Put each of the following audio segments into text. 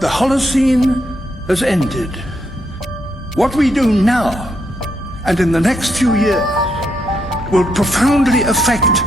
The Holocene has ended. What we do now, and in the next few years, will profoundly affect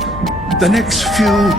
the next few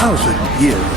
thousand years.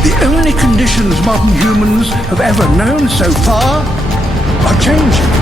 The only conditions modern humans have ever known so far are changing,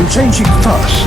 and changing fast.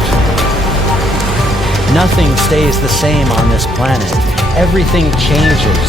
Nothing stays the same on this planet. Everything changes.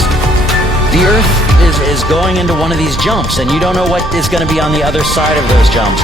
The Earth is going into one of these jumps, and you don't know what is going to be on the other side of those jumps.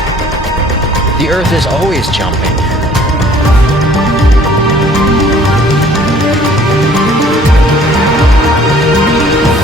The Earth is always jumping.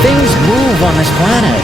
Things move on this planet.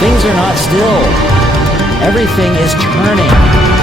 Things are not still. Everything is turning.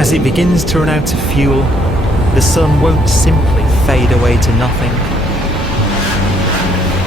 As it begins to run out of fuel, the sun won't simply fade away to nothing.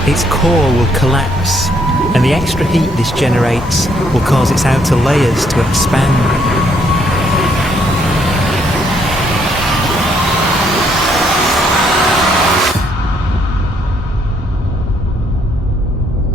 Its core will collapse, and the extra heat this generates will cause its outer layers to expand.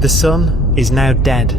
The sun is now dead.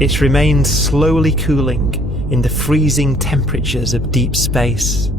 Its remains slowly cooling in the freezing temperatures of deep space.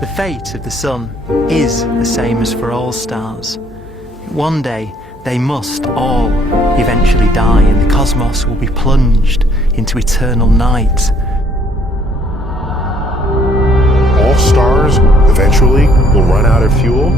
The fate of the sun is the same as for all stars. One day they must all eventually die, and the cosmos will be plunged into eternal night. All stars eventually will run out of fuel.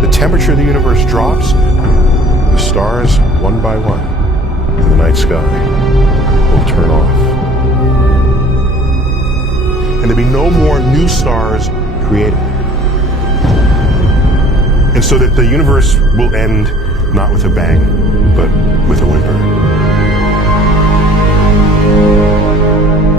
The temperature of the universe drops. The stars, one by one, in the night sky, will turn off. And there'll be no more new stars created. And so that the universe will end not with a bang, but with a whimper.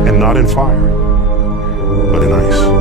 And not in fire, but in ice.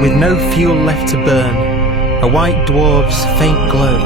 With no fuel left to burn, a white dwarf's faint glow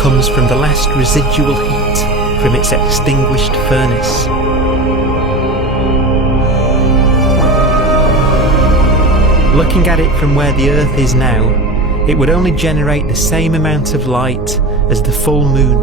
comes from the last residual heat from its extinguished furnace. Looking at it from where the Earth is now, it would only generate the same amount of light as the full moon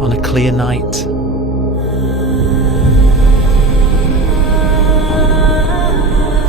on a clear night.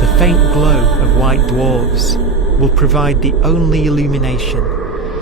The faint glow of white dwarfs will provide the only illumination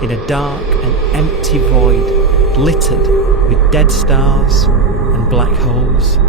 in a dark and empty void littered with dead stars and black holes.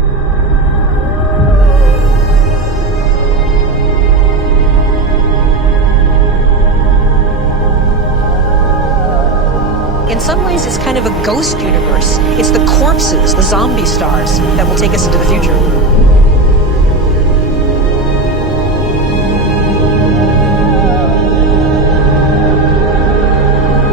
ways, it's kind of a ghost universe. It's the corpses, the zombie stars, that will take us into the future.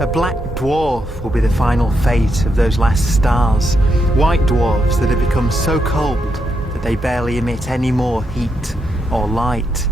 A black dwarf will be the final fate of those last stars. White dwarfs that have become so cold that they barely emit any more heat or light.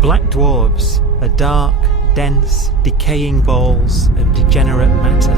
Black dwarfs are dark, dense, decaying balls of degenerate matter,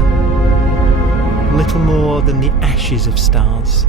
little more than the ashes of stars.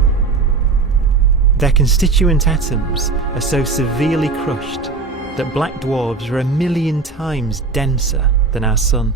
Their constituent atoms are so severely crushed that black dwarfs are 1,000,000 times denser than our sun.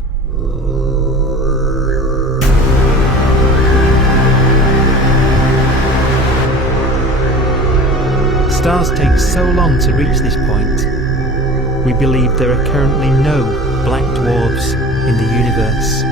Stars take so long to reach this point, we believe there are currently no black dwarfs in the universe.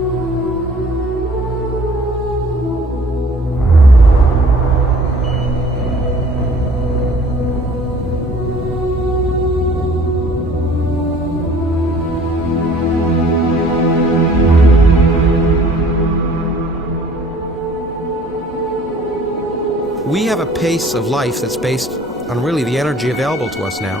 We have a pace of life that's based on really the energy available to us now.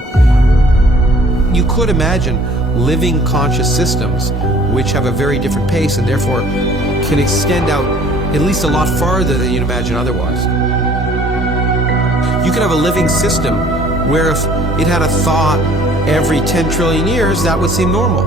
You could imagine living conscious systems which have a very different pace and therefore can extend out at least a lot farther than you'd imagine otherwise. You could have a living system where if it had a thought every 10 trillion years, that would seem normal.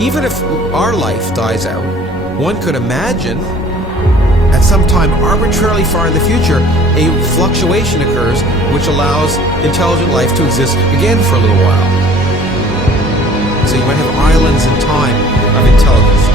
Even if our life dies out, one could imagine at some time arbitrarily far in the future, a fluctuation occurs which allows intelligent life to exist again for a little while. So you might have islands in time of intelligence.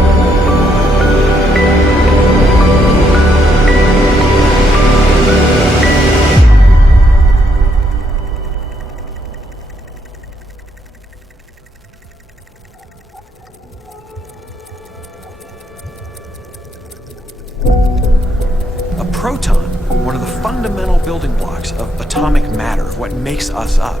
proton, one of the fundamental building blocks of atomic matter, what makes us up,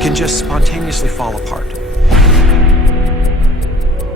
can just spontaneously fall apart.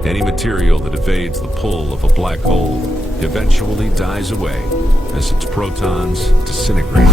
Any material that evades the pull of a black hole eventually dies away as its protons disintegrate.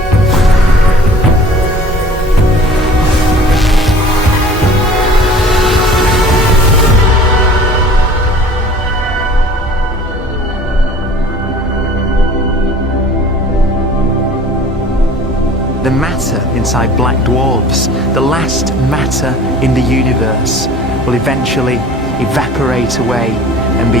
The matter inside black dwarfs, the last matter in the universe, will eventually evaporate away and be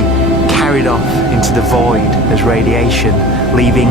carried off into the void as radiation, leaving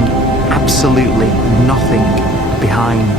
absolutely nothing behind.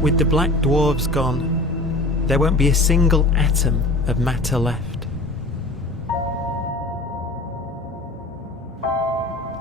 With the black dwarfs gone, there won't be a single atom of matter left.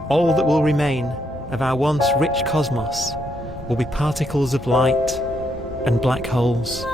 All that will remain of our once rich cosmos will be particles of light and black holes.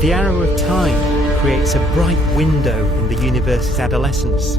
The arrow of time creates a bright window in the universe's adolescence,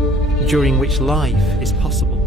during which life is possible.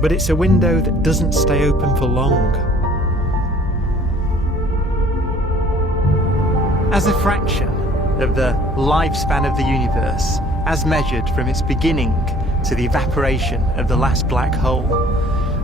But it's a window that doesn't stay open for long. As a fraction of the lifespan of the universe, as measured from its beginning to the evaporation of the last black hole,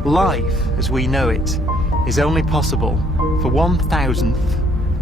life, as we know it, is only possible for 1,000th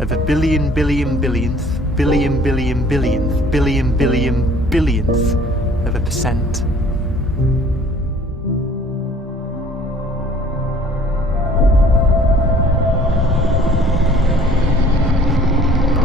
of a billion billionth billion billion billionth billion billion billionth of a percent.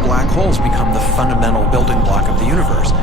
Black holes become the fundamental building block of the universe.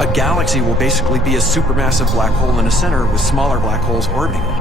A galaxy will basically be a supermassive black hole in a center with smaller black holes orbiting it.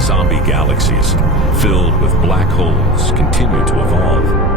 Zombie galaxies filled with black holes continue to evolve.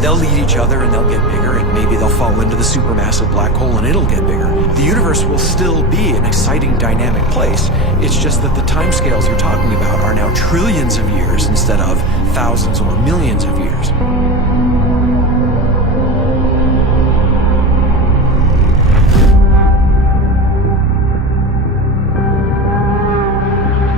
They'll eat each other and they'll get bigger, and maybe they'll fall into the supermassive black hole and it'll get bigger. The universe will still be an exciting, dynamic place. It's just that the timescales you're talking about are now trillions of years instead of thousands or millions of years.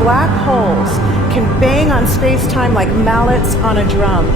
Black holes can bang on space-time like mallets on a drum.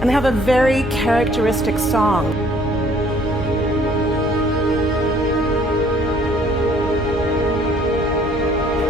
And they have a very characteristic song.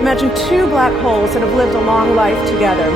Imagine two black holes that have lived a long life together.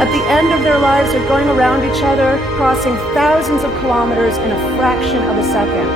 At the end of their lives, they're going around each other, crossing thousands of kilometers in a fraction of a second.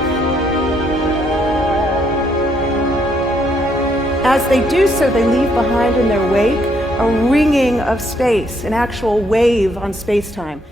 As they do so, they leave behind in their wake a ringing of space, an actual wave on space-time.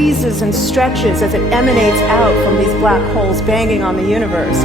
squeezes and stretches as it emanates out from these black holes banging on the universe.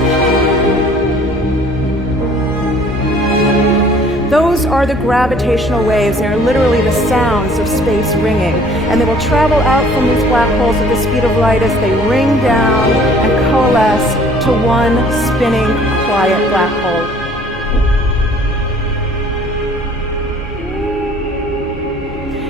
Those are the gravitational waves. They are literally the sounds of space ringing. And they will travel out from these black holes at the speed of light as they ring down and coalesce to one spinning, quiet black hole.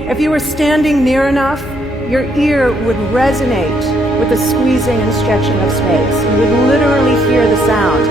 If you were standing near enough, your ear would resonate with the squeezing and stretching of space. You would literally hear the sound.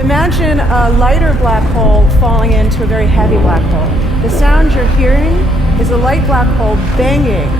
Imagine a lighter black hole falling into a very heavy black hole. The sound you're hearing is a light black hole banging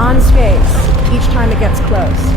on space each time it gets close.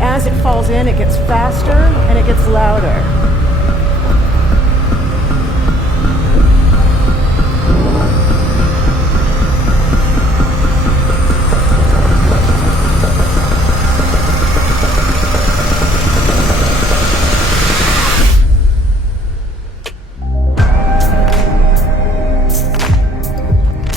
As it falls in, it gets faster and it gets louder.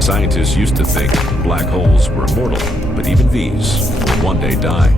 Scientists used to think black holes were immortal, but even these will one day die.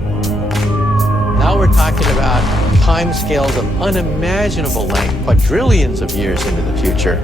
Now we're talking about timescales of unimaginable length, quadrillions of years into the future.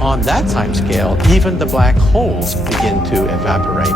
On that timescale, even the black holes begin to evaporate.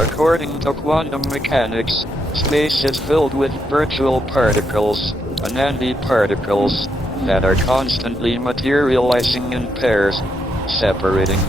According to quantum mechanics, space is filled with virtual particles, antiparticles, that are constantly materializing in pairs, separating,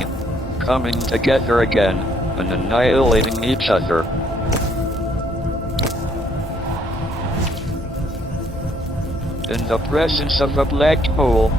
coming together again, and annihilating each other. In the presence of a black hole,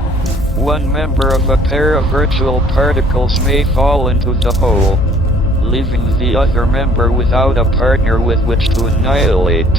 one member of a pair of virtual particles may fall into the hole, leaving the other member without a partner with which to annihilate.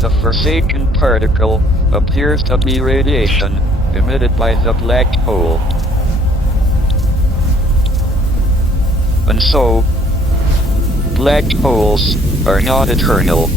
The forsaken particle appears to be radiation emitted by the black hole. And so, black holes are not eternal.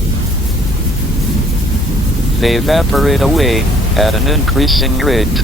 They evaporate away at an increasing rate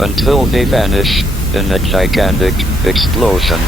until they vanish in a gigantic explosion.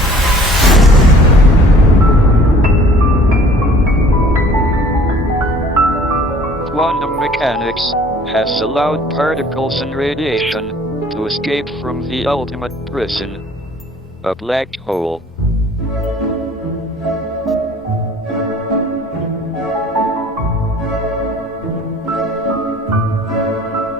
Quantum mechanics has allowed particles and radiation to escape from the ultimate prison, a black hole.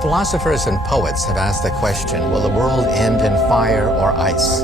Philosophers and poets have asked the question, will the world end in fire or ice?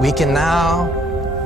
We can now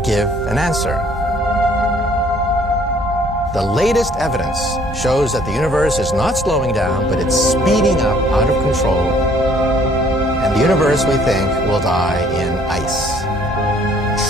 give an answer. The latest evidence shows that the universe is not slowing down, but it's speeding up out of control. And the universe, we think, will die in ice.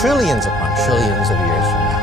Trillions upon trillions of years from now.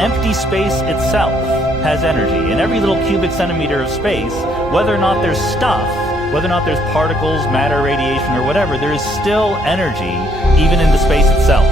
Empty space itself has energy. In every little cubic centimeter of space, whether or not there's stuff whether or not there's particles, matter, radiation, or whatever, there is still energy even into space itself.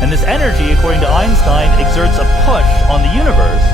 And this energy, according to Einstein, exerts a push on the universe.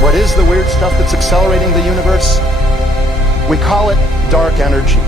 What is the weird stuff that's accelerating the universe? We call it dark energy.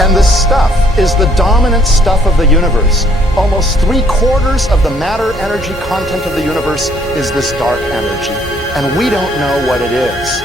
And this stuff is the dominant stuff of the universe. Almost 3/4 of the matter-energy content of the universe is this dark energy. And we don't know what it is.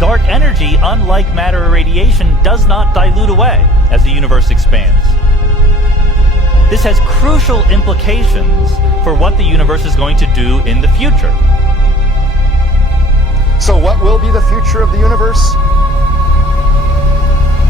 Dark energy, unlike matter or radiation, does not dilute away as the universe expands. This has crucial implications for what the universe is going to do in the future. So what will be the future of the universe?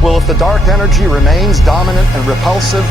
Well, if the dark energy remains dominant and repulsive,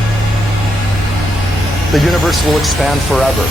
the universe will expand forever.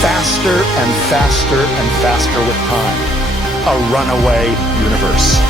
Faster and faster and faster with time. A runaway universe.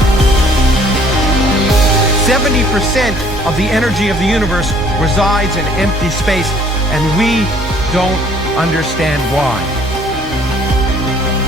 70% of the energy of the universe resides in empty space, and we don't understand why.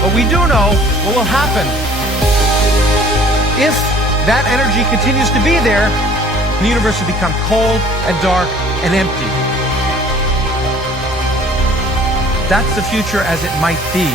But we do know what will happen. If that energy continues to be there, the universe will become cold and dark and empty. That's the future as it might be.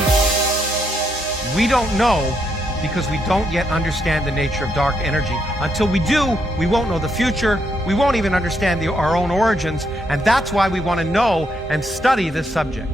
We don't know because we don't yet understand the nature of dark energy. Until we do, we won't know the future. We won't even understand our own origins. And that's why we want to know and study this subject.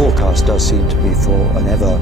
Forecast does seem to be for an ever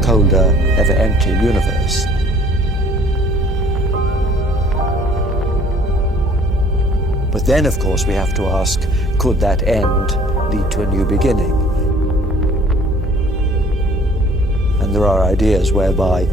colder, ever emptier universe. But then, of course, we have to ask, could that end lead to a new beginning? And there are ideas whereby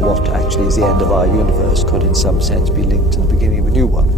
what actually is the end of our universe could in some sense be linked to the beginning of a new one.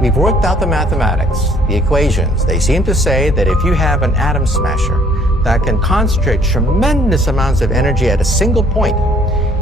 We've worked out the mathematics, the equations. They seem to say that if you have an atom smasher that can concentrate tremendous amounts of energy at a single point,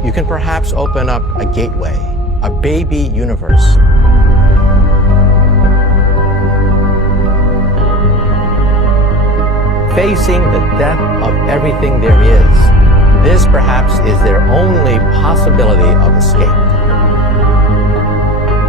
you can perhaps open up a gateway, a baby universe. Facing the death of everything there is, this perhaps is their only possibility of escape.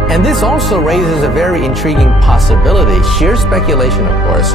And this also raises a very intriguing possibility, sheer speculation of course,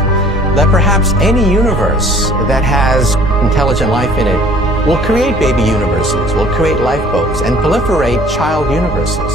that perhaps any universe that has intelligent life in it will create baby universes, will create lifeboats, and proliferate child universes.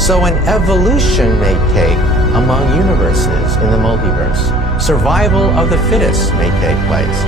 So an evolution may take among universes in the multiverse. Survival of the fittest may take place.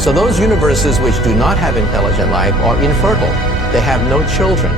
So those universes which do not have intelligent life are infertile. They have no children.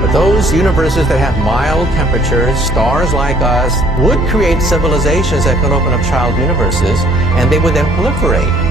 But those universes that have mild temperatures, stars like us, would create civilizations that could open up child universes, and they would then proliferate.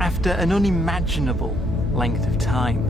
After an unimaginable length of time,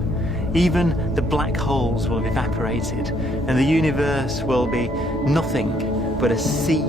even the black holes will have evaporated, and the universe will be nothing but a sea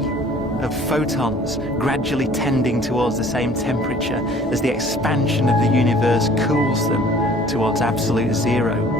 of photons gradually tending towards the same temperature as the expansion of the universe cools them towards absolute zero.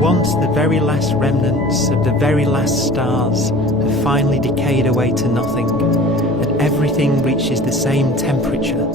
Once the very last remnants of the very last stars have finally decayed away to nothing, and everything reaches the same temperature,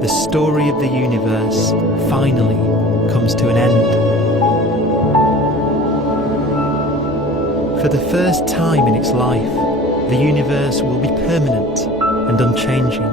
the story of the universe finally comes to an end. For the first time in its life, the universe will be permanent and unchanging.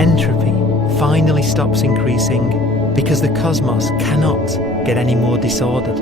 Entropy finally stops increasing because the cosmos cannot get any more disordered.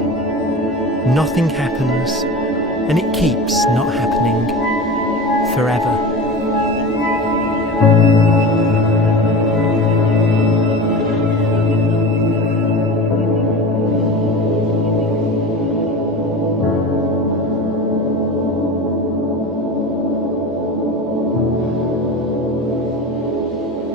Nothing happens, and it keeps not happening forever.